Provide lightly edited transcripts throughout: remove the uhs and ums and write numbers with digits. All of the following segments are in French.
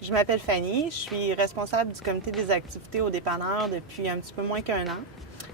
Je m'appelle Fanny, je suis responsable du comité des activités au dépanneur depuis un petit peu moins qu'1 an.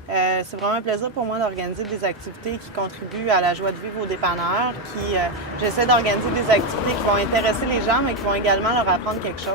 C'est vraiment un plaisir pour moi d'organiser des activités qui contribuent à la joie de vivre au dépanneur. J'essaie d'organiser des activités qui vont intéresser les gens, mais qui vont également leur apprendre quelque chose.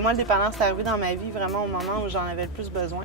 Moi, le dépanneur, c'est arrivé dans ma vie vraiment au moment où j'en avais le plus besoin.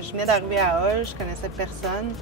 Je venais d'arriver à Hall, je connaissais personne.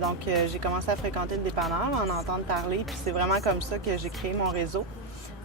Donc, j'ai commencé à fréquenter le dépanneur, en entendre parler. Puis c'est vraiment comme ça que j'ai créé mon réseau,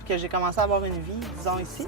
que j'ai commencé à avoir une vie, disons ici.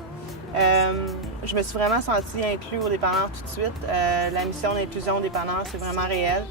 Je me suis vraiment sentie inclue au dépanneur tout de suite. La mission d'inclusion au dépanneur, c'est vraiment réel.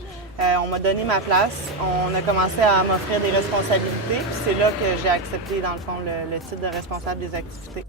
On m'a donné ma place, on a commencé à m'offrir des responsabilités, puis c'est là que j'ai accepté, dans le fond, le titre de responsable des activités.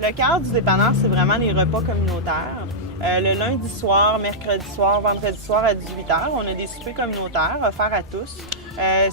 Le cœur du dépanneur, c'est vraiment les repas communautaires. Le lundi soir, mercredi soir, vendredi soir à 18h, on a des soupers communautaires offerts à tous.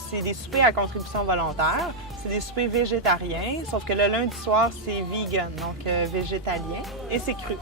C'est des soupers à contribution volontaire. C'est des soupers végétariens, sauf que le lundi soir, c'est vegan, donc végétalien, et c'est cru.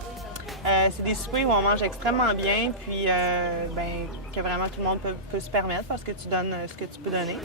C'est des soupers où on mange extrêmement bien, puis que vraiment tout le monde peut se permettre parce que tu donnes ce que tu peux donner.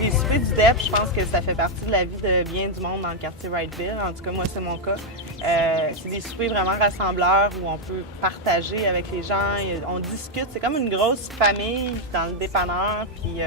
Les soupers du DEP, je pense que ça fait partie de la vie de bien du monde dans le quartier Wrightville. En tout cas, moi, c'est mon cas. C'est des soupers vraiment rassembleurs où on peut partager avec les gens, on discute. C'est comme une grosse famille dans le dépanneur, puis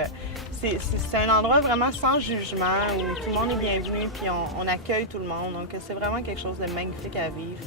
c'est un endroit vraiment sans jugement où tout le monde est bienvenu, puis on accueille tout le monde. Donc, c'est vraiment quelque chose de magnifique à vivre.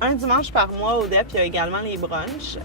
Un dimanche par mois au DEP, il y a également les brunchs.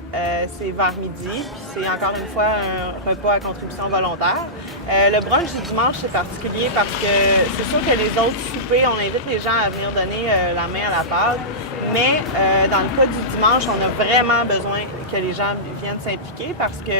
C'est vers midi, puis c'est encore une fois un repas à contribution volontaire. Le brunch du dimanche, c'est particulier parce que c'est sûr que les autres soupers, on invite les gens à venir donner la main à la pâte. Mais dans le cas du dimanche, on a vraiment besoin que les gens viennent s'impliquer parce que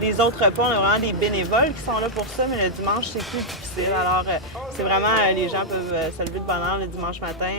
les autres repas, on a vraiment des bénévoles qui sont là pour ça, mais le dimanche, c'est plus difficile. Alors, c'est vraiment, les gens peuvent se lever de bonne heure le dimanche matin,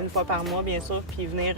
une fois par mois, bien sûr, puis venir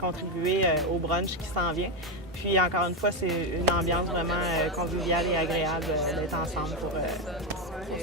contribuer au brunch qui s'en vient. Puis, encore une fois, c'est une ambiance vraiment conviviale et agréable d'être ensemble pour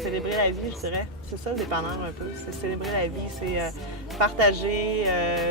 célébrer la vie, je dirais. C'est ça, le dépanneur, un peu. C'est célébrer la vie, c'est partager,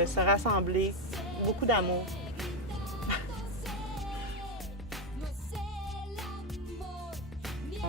se rassembler, beaucoup d'amour.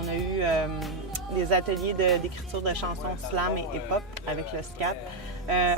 On a eu des ateliers d'écriture de chansons slam et hip-hop avec le SCAP.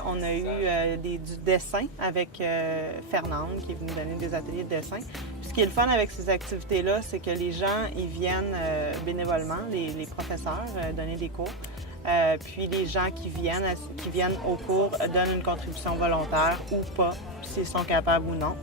On a eu du dessin avec Fernande qui est venue donner des ateliers de dessin. Puis ce qui est le fun avec ces activités-là, c'est que les gens, ils viennent bénévolement, les professeurs, donner des cours. Puis les gens qui viennent au cours donnent une contribution volontaire ou pas, s'ils sont capables ou non.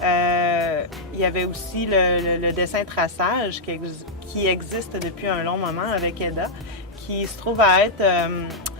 Il y avait aussi le dessin traçage qui existe depuis un long moment avec Eda, qui se trouve à être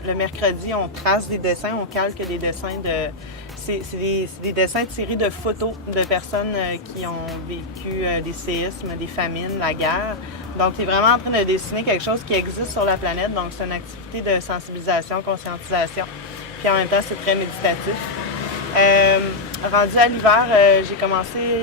le mercredi, on trace des dessins, on calque des dessins c'est des dessins tirés de photos de personnes qui ont vécu des séismes, des famines, la guerre. Donc, tu es vraiment en train de dessiner quelque chose qui existe sur la planète. Donc, c'est une activité de sensibilisation, conscientisation. Puis en même temps, c'est très méditatif. Rendu à l'hiver,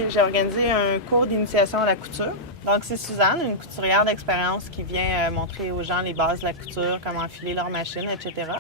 j'ai organisé un cours d'initiation à la couture. Donc, c'est Suzanne, une couturière d'expérience qui vient montrer aux gens les bases de la couture, comment filer leur machine, etc.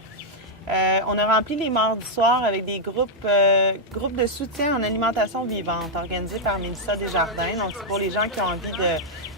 On a rempli les mardis soirs avec des groupes de soutien en alimentation vivante organisés par Mélissa Desjardins. Donc, c'est pour les gens qui ont envie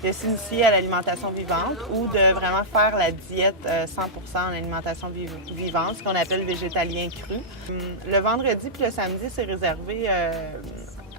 de s'initier à l'alimentation vivante ou de vraiment faire la diète 100% en alimentation vivante, ce qu'on appelle végétalien cru. Le vendredi puis le samedi, c'est réservé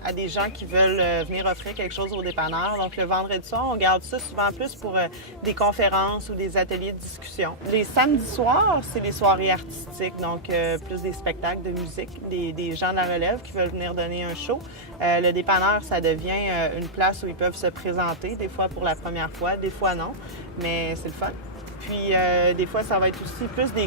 à des gens qui veulent venir offrir quelque chose au dépanneur. Donc, le vendredi soir, on garde ça souvent plus pour des conférences ou des ateliers de discussion. Les samedis soirs, c'est des soirées artistiques, donc plus des spectacles de musique, des gens de la relève qui veulent venir donner un show. Le dépanneur, ça devient une place où ils peuvent se présenter, des fois pour la première fois, des fois non, mais c'est le fun. Puis, des fois, ça va être aussi plus des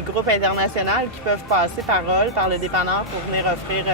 groupes internationaux qui peuvent passer par le dépanneur pour venir offrir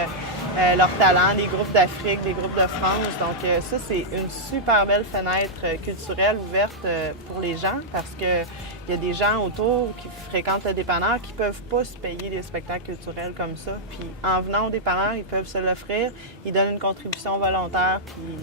leurs talents, des groupes d'Afrique, des groupes de France. Donc, ça, c'est une super belle fenêtre culturelle ouverte pour les gens parce qu'il y a des gens autour qui fréquentent le dépanneur qui ne peuvent pas se payer des spectacles culturels comme ça. Puis, en venant au dépanneur, ils peuvent se l'offrir, ils donnent une contribution volontaire, puis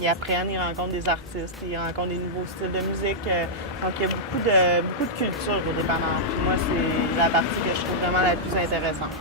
ils apprennent, ils rencontrent des artistes, ils rencontrent des nouveaux styles de musique. Donc, il y a beaucoup de culture au dépanneur. Puis moi, c'est la partie que je trouve vraiment la plus intéressante.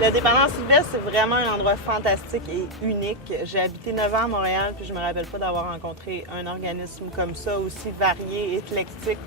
Le dépanneur Sylvestre, c'est vraiment un endroit fantastique et unique. J'ai habité 9 ans à Montréal, puis je me rappelle pas d'avoir rencontré un organisme comme ça, aussi varié, éclectique.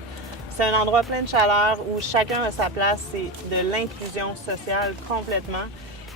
C'est un endroit plein de chaleur où chacun a sa place. C'est de l'inclusion sociale complètement.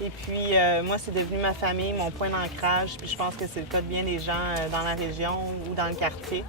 Et puis, moi, c'est devenu ma famille, mon point d'ancrage. Puis je pense que c'est le cas de bien des gens dans la région ou dans le quartier.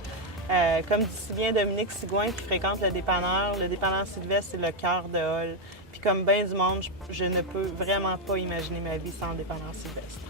Comme dit si bien Dominique Sigouin qui fréquente le dépanneur Sylvestre, c'est le cœur de Hall. Puis comme bien du monde, je ne peux vraiment pas imaginer ma vie sans le dépanneur Sylvestre.